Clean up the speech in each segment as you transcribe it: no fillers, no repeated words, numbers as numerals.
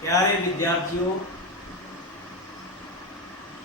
प्यारे विद्यार्थियों,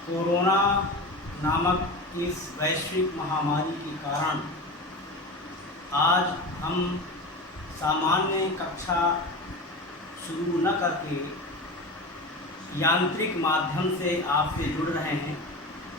कोरोना नामक इस वैश्विक महामारी के कारण आज हम सामान्य कक्षा शुरू न करके यांत्रिक माध्यम से आपसे जुड़ रहे हैं।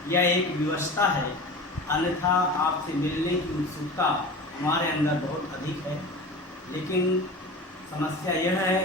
यह एक व्यवस्था है, अन्यथा आपसे मिलने की उत्सुकता हमारे अंदर बहुत अधिक है। लेकिन समस्या यह है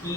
कि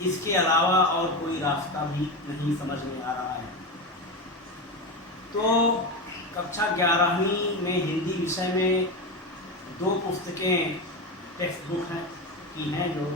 इसके अलावा और कोई रास्ता भी नहीं समझ में आ रहा है। तो कक्षा 11वीं में हिंदी विषय में 2 पुस्तकें टेक्स्ट बुक की हैं। जो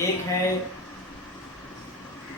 एक है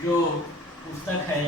जो पुस्तक है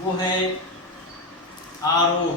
वो है आरोह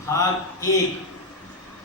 भाग 1।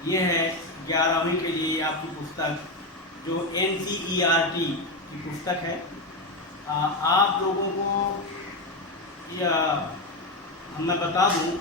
ये है 11वीं के लिए आपकी पुस्तक, जो NCERT की पुस्तक है। आप लोगों को मैं बता दूं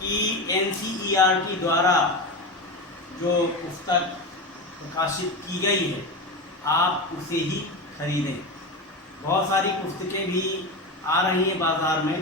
कि NCERT द्वारा जो पुस्तक प्रकाशित की गई है आप उसे ही खरीदें। बहुत सारी पुस्तकें भी आ रही हैं बाज़ार में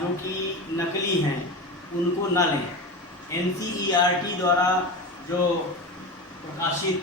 जो कि नकली हैं, उनको न लें। NCERT द्वारा जो प्रकाशित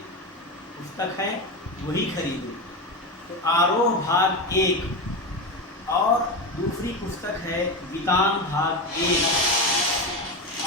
पुस्तक है वही खरीदें। तो आरोह भाग 1 और दूसरी पुस्तक है वितान भाग 1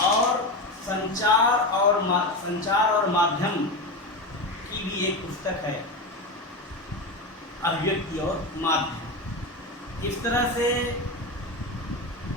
और संचार और माध्यम की भी एक पुस्तक है, अभिव्यक्ति और माध्यम। इस तरह से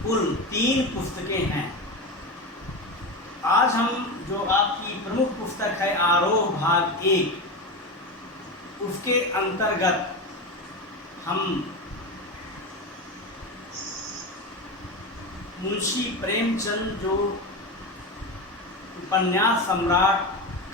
कुल 3 पुस्तकें हैं। आज हम जो आपकी प्रमुख पुस्तक है आरोह भाग 1, उसके अंतर्गत हम मुंशी प्रेमचंद जो उपन्यास सम्राट,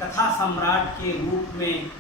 कथा सम्राट के रूप में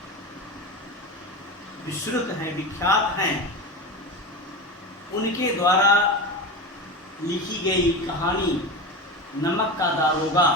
विश्रुत हैं, विख्यात हैं, उनके द्वारा लिखी गई कहानी नमक का दारोगा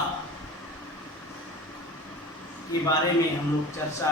के बारे में हम लोग चर्चा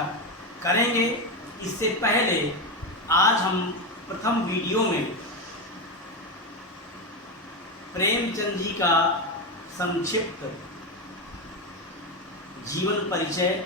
करेंगे। इससे पहले आज हम प्रथम वीडियो में प्रेमचंद जी का संक्षिप्त जीवन परिचय,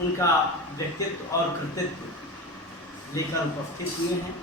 उनका व्यक्तित्व और कृतित्व लेकर उपस्थित हुए हैं।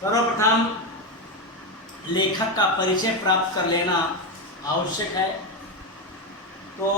सर्वप्रथम लेखक का परिचय प्राप्त कर लेना आवश्यक है। तो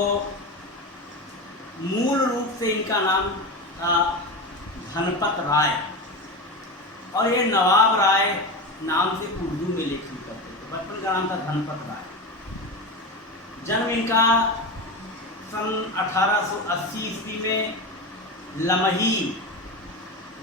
मूल रूप से इनका नाम था धनपत राय, और ये नवाब राय नाम से उर्दू में लेखन करते थे। बचपन का नाम था धनपत राय। जन्म इनका सन 1880 ईस्वी में लमही,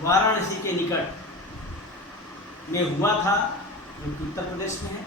वाराणसी के निकट में हुआ था, जो कि उत्तर प्रदेश में है।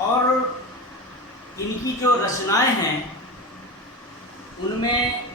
और इनकी जो रचनाएं हैं उनमें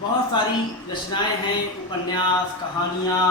बहुत सारी रचनाएं हैं, उपन्यास, कहानियाँ,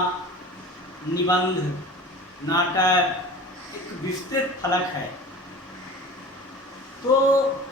निबंध, नाटक, एक विस्तृत फलक है। तो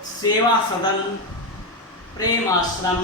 सेवा सदन, प्रेम आश्रम,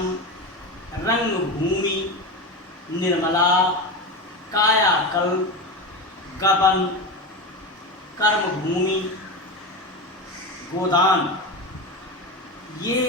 रंगभूमि, निर्मला, कायाकल्प, गबन, कर्मभूमि, गोदान, ये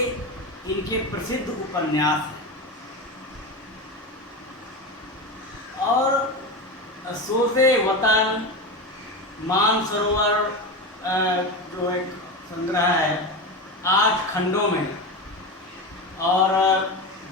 इनके प्रसिद्ध उपन्यास हैं। और सोज़े वतन, मानसरोवर जो एक संग्रह है 8 खंडों में, और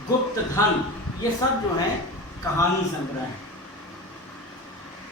गुप्त धन, ये सब जो हैं कहानी संग्रह हैं।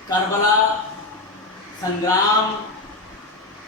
करबला, संग्राम,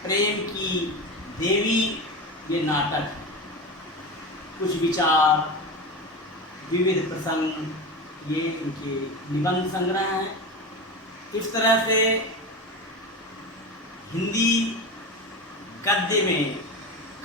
प्रेम की देवी, ये नाटक है। कुछ विचार, विविध प्रसंग, ये इनके निबंध संग्रह हैं। इस तरह से हिंदी गद्य में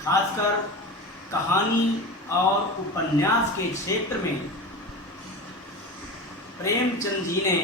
खासकर कहानी और उपन्यास के क्षेत्र में प्रेमचंद जी ने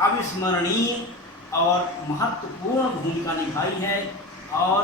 अविस्मरणीय और महत्वपूर्ण भूमिका निभाई है और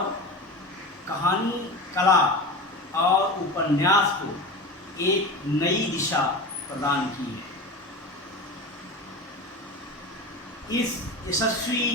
कहानी कला और उपन्यास को एक नई दिशा प्रदान की है। इस यशस्वी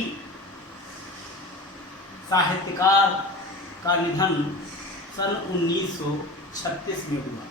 साहित्यकार का निधन सन 1936 में हुआ।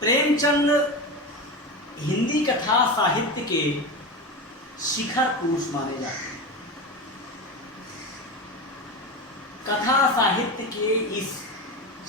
प्रेमचंद हिंदी कथा साहित्य के शिखर पुरुष माने जाते हैं। कथा साहित्य के इस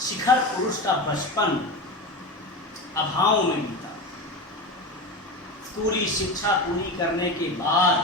शिखर पुरुष का बचपन अभाव में बीता। स्कूली शिक्षा पूरी करने के बाद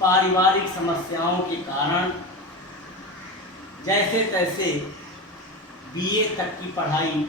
पारिवारिक समस्याओं के कारण जैसे तैसे बीए तक की पढ़ाई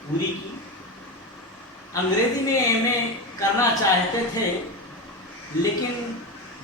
पूरी की। अंग्रेजी में एमए करना चाहते थे, लेकिन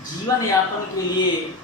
जीवन यापन के लिए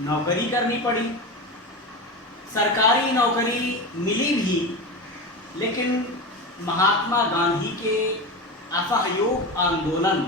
नौकरी करनी पड़ी। सरकारी नौकरी मिली भी, लेकिन महात्मा गांधी के असहयोग आंदोलन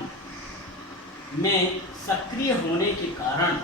में सक्रिय होने के कारण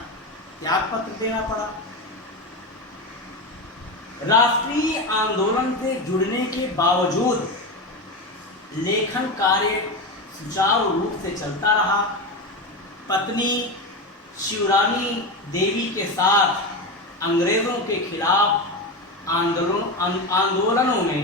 त्यागपत्र देना पड़ा। राष्ट्रीय आंदोलन से जुड़ने के बावजूद लेखन कार्य सुचारू रूप से चलता रहा। पत्नी शिवरानी देवी के साथ अंग्रेजों के खिलाफ आंदोलनों में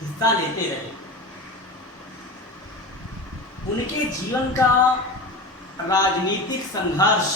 हिस्सा लेते रहे। उनके जीवन का राजनीतिक संघर्ष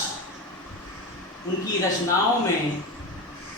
उनकी रचनाओं में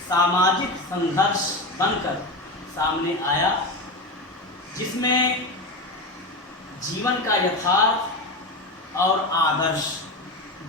सामाजिक संघर्ष बनकर सामने आया, जिसमें जीवन का यथार्थ और आदर्श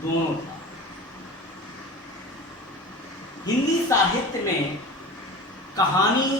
दोनों था। हिंदी साहित्य में कहानी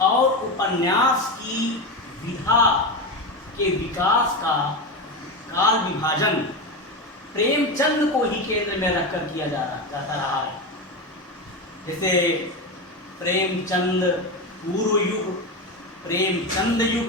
और उपन्यास की विधा के विकास का काल विभाजन प्रेमचंद को ही केंद्र में रखकर किया जाता रहा है। जैसे प्रेमचंद पूर्व युग, प्रेमचंद युग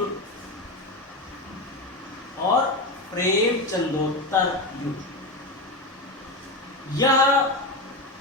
और प्रेमचंदोत्तर युग। यह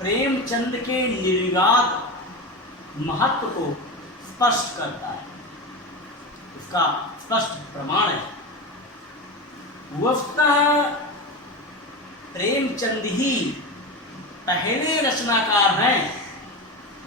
प्रेमचंद के निर्विवाद महत्व को स्पष्ट करता है, उसका स्पष्ट प्रमाण है। वस्तुतः प्रेमचंद ही पहले रचनाकार हैं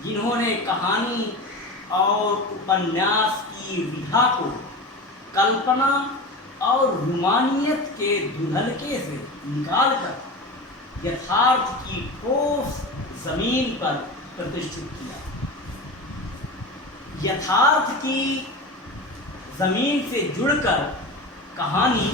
जिन्होंने कहानी और उपन्यास की विधा को कल्पना और रूमानियत के दुल्हलके से निकालकर यथार्थ की ठोस जमीन पर प्रतिष्ठित किया। यथार्थ की जमीन से जुड़कर कहानी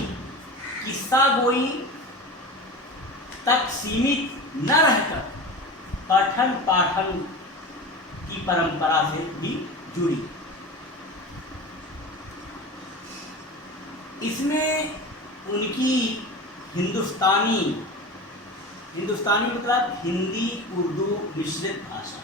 किस्सा गोई तक सीमित न रहकर पठन पाठन की परंपरा से भी जुड़ी। इसमें उनकी हिंदुस्तानी मतलब हिंदी उर्दू मिश्रित भाषा,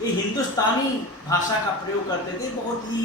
ये हिंदुस्तानी भाषा का प्रयोग करते थे। बहुत ही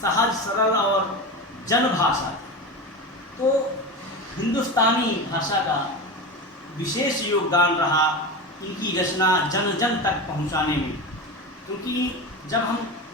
सहज सरल और जन भाषा थी। तो हिंदुस्तानी भाषा का विशेष योगदान रहा इनकी रचना जन जन तक पहुंचाने में, क्योंकि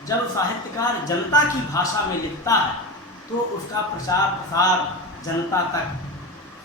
जब साहित्यकार जनता की भाषा में लिखता है तो उसका प्रचार प्रसार जनता तक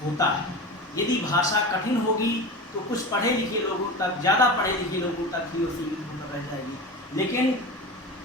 होता है। यदि भाषा कठिन होगी तो कुछ पढ़े लिखे लोगों तक, ज़्यादा पढ़े लिखे लोगों तक ही सीमित होकर रह जाएगी। लेकिन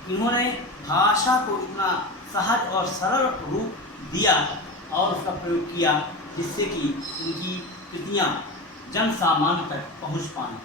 इन्होंने भाषा को इतना सहज और सरल रूप दिया और उसका प्रयोग किया जिससे कि उनकी कृतियाँ जन सामान्य तक पहुँच पाएँ।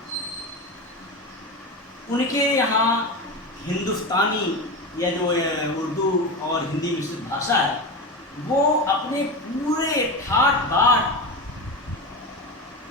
उनके यहाँ हिंदुस्तानी या जो उर्दू और हिंदी मिश्रित भाषा है वो अपने पूरे ठाट बाट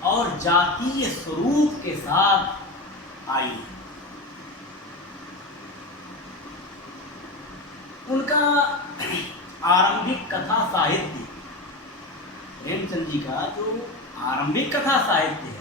और जातीय स्वरूप के साथ आई। उनका आरंभिक कथा साहित्य, प्रेमचंद जी का जो आरंभिक कथा साहित्य है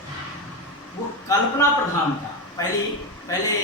वो कल्पना प्रधान था। पहले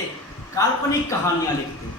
काल्पनिक कहानियाँ लिखते थे,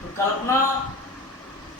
तो कल्पना,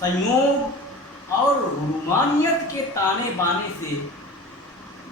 संयोग और रूमानियत के ताने बाने से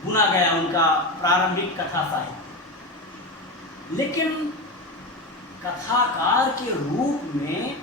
बुना गया उनका प्रारंभिक कथा साहित्य। लेकिन कथाकार के रूप में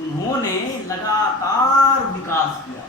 उन्होंने लगातार विकास किया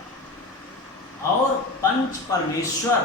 और पंच परमेश्वर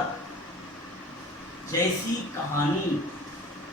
जैसी कहानी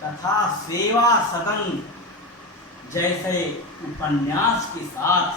तथा सेवा सदन जैसे उपन्यास के साथ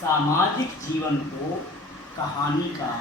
सामाजिक जीवन को कहानी का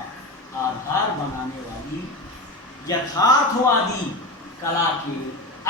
आधार बनाने वाली यथार्थवादी कला के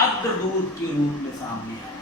अग्रदूत के रूप में सामने आए।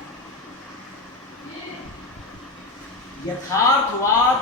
यथार्थवाद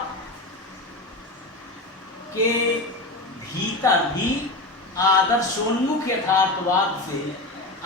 के भीतर भी आदर्शोन्मुख यथार्थवाद से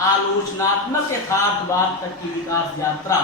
आलोचनात्मक यथार्थवाद तक की विकास यात्रा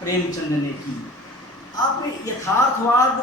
प्रेमचंद ने की। अब यथार्थवाद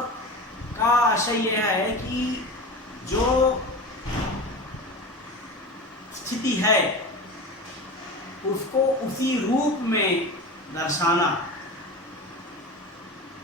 का आशय यह है कि जो स्थिति है उसको उसी रूप में दर्शाना,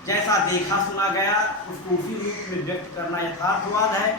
जैसा देखा सुना गया उसको उसी रूप में व्यक्त करना यथार्थवाद है।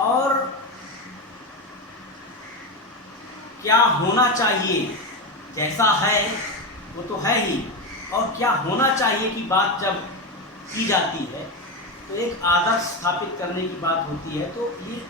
और क्या होना चाहिए जैसा है वो तो है ही, और क्या होना चाहिए की बात जब की जाती है तो एक आदर्श स्थापित करने की बात होती है, तो ये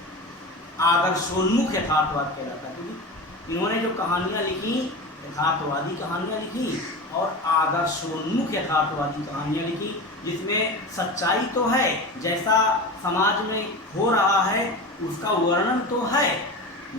आदर्शोन्मुख यथार्थवाद कहलाता है। क्योंकि इन्होंने जो कहानियाँ लिखी यथार्थवादी कहानियाँ लिखी और आदर्शोन्मुख यथार्थवादी कहानियाँ लिखी, जिसमें सच्चाई तो है, जैसा समाज में हो रहा है उसका वर्णन तो है,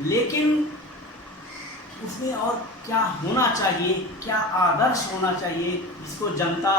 लेकिन उसमें और क्या होना चाहिए, क्या आदर्श होना चाहिए जिसको जनता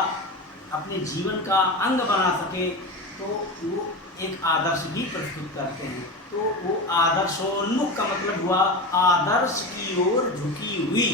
अपने जीवन का अंग बना सके, तो वो एक आदर्श भी प्रस्तुत करते हैं। तो वो आदर्शोन्मुख का मतलब हुआ आदर्श की ओर झुकी हुई।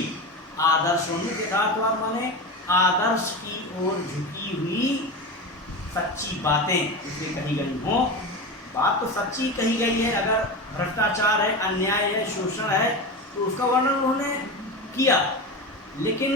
आदर्शोन्मुख यथार्थवाद माने आदर्श की ओर झुकी हुई सच्ची बातें इसमें कही गई हों। बात तो सच्ची कही गई है, अगर भ्रष्टाचार है, अन्याय है, शोषण है तो उसका वर्णन उन्होंने किया, लेकिन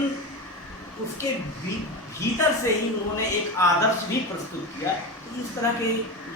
उसके भीतर से ही उन्होंने एक आदर्श भी प्रस्तुत किया। तो इस तरह के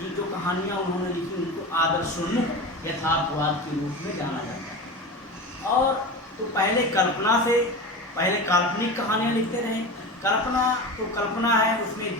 जो कहानियाँ उन्होंने लिखी उनको आदर्शोन्मुख यथार्थवाद के रूप में जाना जाता है। और तो पहले कल्पना से पहले काल्पनिक कहानियाँ लिखते रहे। कल्पना तो कल्पना है, उसमें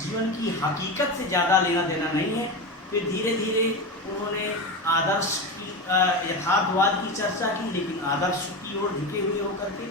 जीवन की हकीकत से ज़्यादा लेना देना नहीं है। फिर धीरे धीरे उन्होंने आदर्श की यथार्थवाद की चर्चा की, लेकिन आदर्श की ओर झुके हुए होकर के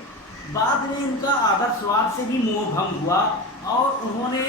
बाद में उनका आदर्शवाद से भी मोह भंग हुआ और उन्होंने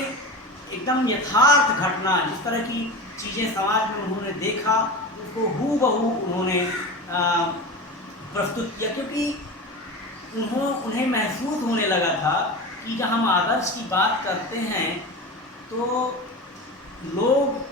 एकदम यथार्थ घटना, जिस तरह की चीज़ें समाज में उन्होंने देखा उसको हूबहू उन्होंने प्रस्तुत किया। क्योंकि उन्हें महसूस होने लगा था कि जब हम आदर्श की बात करते हैं तो लोग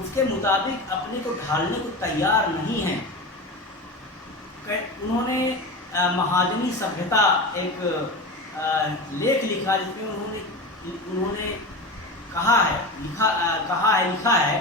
उसके मुताबिक अपने को ढालने को तैयार नहीं हैं। उन्होंने महाजनी सभ्यता एक लेख लिखा जिसमें उन्होंने लिखा है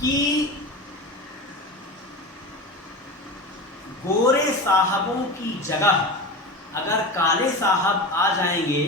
कि गोरे साहबों की जगह अगर काले साहब आ जाएंगे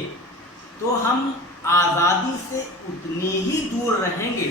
तो हम आज़ादी से उतनी ही दूर रहेंगे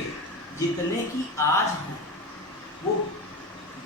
जितने की आज हैं। वो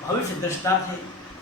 भविष्य दृष्टा थे,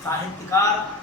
साहित्यकार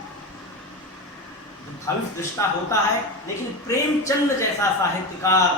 भविष्य दृष्टा होता है, लेकिन प्रेमचंद जैसा साहित्यकार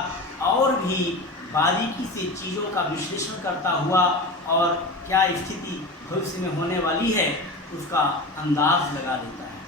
और भी बारीकी से चीज़ों का विश्लेषण करता हुआ और क्या स्थिति भविष्य में होने वाली है उसका अंदाज लगा देता है।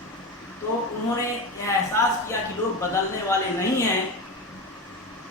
तो उन्होंने यह एहसास किया कि लोग बदलने वाले नहीं हैं,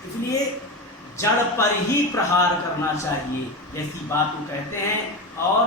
इसलिए जड़ पर ही प्रहार करना चाहिए जैसी बात वो कहते हैं। और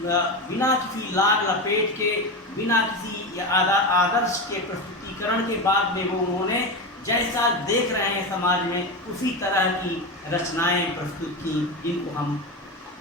बिना किसी लाग लपेट के, बिना किसी आदर्श के प्रस्तुतिकरण के बाद में वो उन्होंने जैसा देख रहे हैं समाज में उसी तरह की रचनाएं प्रस्तुत की, जिनको हम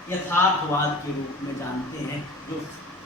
यथार्थवाद के रूप में जानते हैं, जो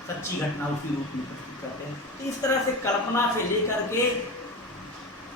सच्ची घटना उसी रूप में प्रस्तुत करते हैं। तो इस तरह से कल्पना से लेकर के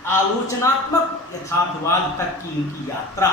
आलोचनात्मक यथार्थवाद तक की उनकी यात्रा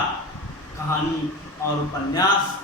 कहानी और उपन्यास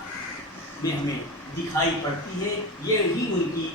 में हमें दिखाई पड़ती है। ये ही उनकी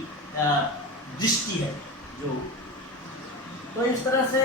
दृष्टि है जो। तो इस तरह से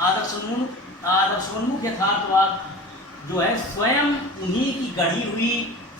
आदर्शोन्मुख यथार्थवाद जो है स्वयं उन्हीं की गढ़ी हुई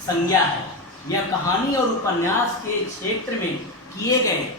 संज्ञा है। यह कहानी और उपन्यास के क्षेत्र में किए गए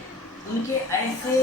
उनके ऐसे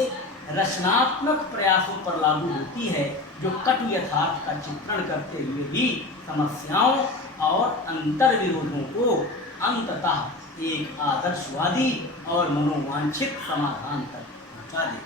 रचनात्मक प्रयासों पर लागू होती है जो कटु यथार्थ का चित्रण करते हुए भी समस्याओं और अंतर विरोधों को अंततः एक आदर्शवादी और मनोवांछित समाधान तक पहुंचा दे।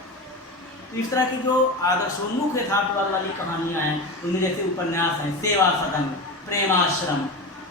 तो इस तरह की जो आदर्शोन्मुख यथार्थवाद वाली कहानियाँ हैं उनमें जैसे उपन्यास हैं सेवा सदन, प्रेमाश्रम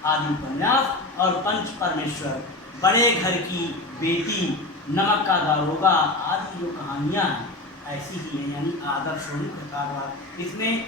आदि उपन्यास, और पंच परमेश्वर, बड़े घर की बेटी, नमक का दारोगा आदि जो कहानियाँ हैं ऐसी ही हैं, यानी आदर्शोन्मुख यथार्थवाद। इसमें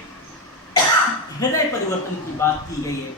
हृदय परिवर्तन की बात की गई है।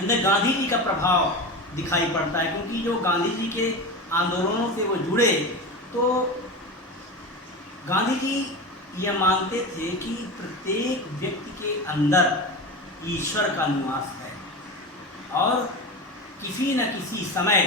इनमें गांधी जी का प्रभाव दिखाई पड़ता है, क्योंकि जो गांधी जी के आंदोलनों से वो जुड़े तो गांधी जी यह मानते थे कि प्रत्येक व्यक्ति के अंदर ईश्वर का निवास है और किसी न किसी समय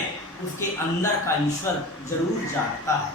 उसके अंदर का ईश्वर जरूर जागता है।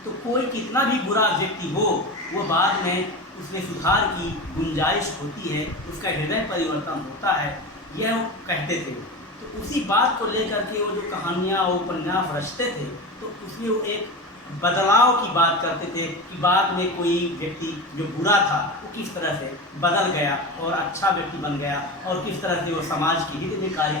तो कोई कितना भी बुरा व्यक्ति हो वो बाद में उसमें सुधार की गुंजाइश होती है, उसका हृदय परिवर्तन होता है, यह वो कहते थे। तो उसी बात को लेकर के वो जो कहानियाँ और उपन्यास रचते थे तो उसमें वो एक बदलाव की बात करते थे कि बाद में कोई व्यक्ति जो बुरा था वो किस तरह से बदल गया और अच्छा व्यक्ति बन गया और किस तरह से वो समाज के हित में कार्य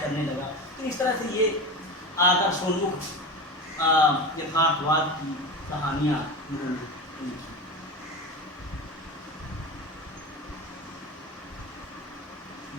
करने लगा। तो इस तरह से ये आदर्शोन्मुख यथार्थवाद की कहानियाँ उन्होंने लिखी।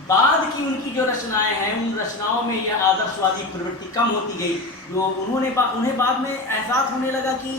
बाद की उनकी जो रचनाएं हैं उन रचनाओं में यह आदर्शवादी प्रवृत्ति कम होती गई। जो उन्हें बाद में एहसास होने लगा कि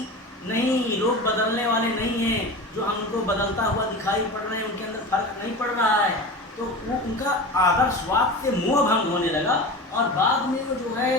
नहीं, लोग बदलने वाले नहीं हैं, जो हमको बदलता हुआ दिखाई पड़ रहे हैं उनके अंदर फर्क नहीं पड़ रहा है। तो वो उनका आदर्शवाद से मोह भंग होने लगा और बाद में वो जो है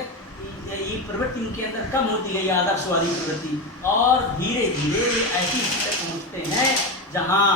ये प्रवृत्ति उनके अंदर कम होती गई, आदर्शवादी प्रवृत्ति, और धीरे धीरे ऐसी स्थिति तक पहुँचते हैं जहाँ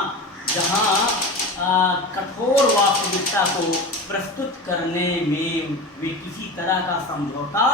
कठोर वास्तविकता को प्रस्तुत करने में वे किसी तरह का समझौता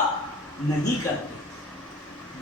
नहीं करते।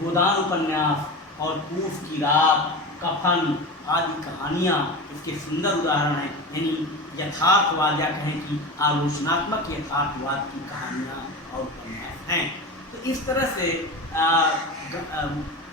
गोदान उपन्यास और पूस की रात, कफन आदि कहानियाँ इसके सुंदर उदाहरण हैं, यानी यथार्थवाद या कहें कि आलोचनात्मक यथार्थवाद की कहानियाँ और उपन्यास हैं। तो इस तरह से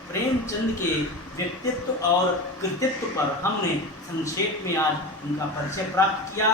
प्रेमचंद के व्यक्तित्व और कृतित्व पर हमने संक्षेप में आज उनका परिचय प्राप्त किया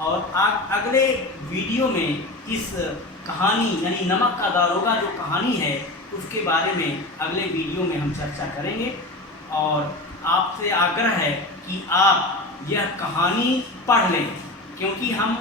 और अगले वीडियो में इस कहानी यानी नमक का दारोगा जो कहानी है उसके बारे में अगले वीडियो में हम चर्चा करेंगे। और आपसे आग्रह है कि आप यह कहानी पढ़ लें, क्योंकि हम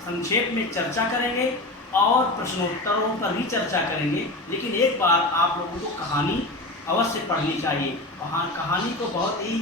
संक्षेप में चर्चा करेंगे और प्रश्नोत्तरों पर भी चर्चा करेंगे, लेकिन एक बार आप लोगों को कहानी अवश्य पढ़नी चाहिए। कहानी को बहुत ही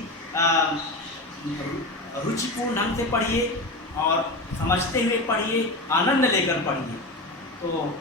रुचिपूर्ण ढंग से पढ़िए और समझते हुए पढ़िए, आनंद लेकर पढ़िए। तो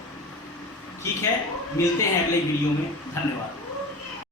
ठीक है, मिलते हैं अगले वीडियो में। धन्यवाद।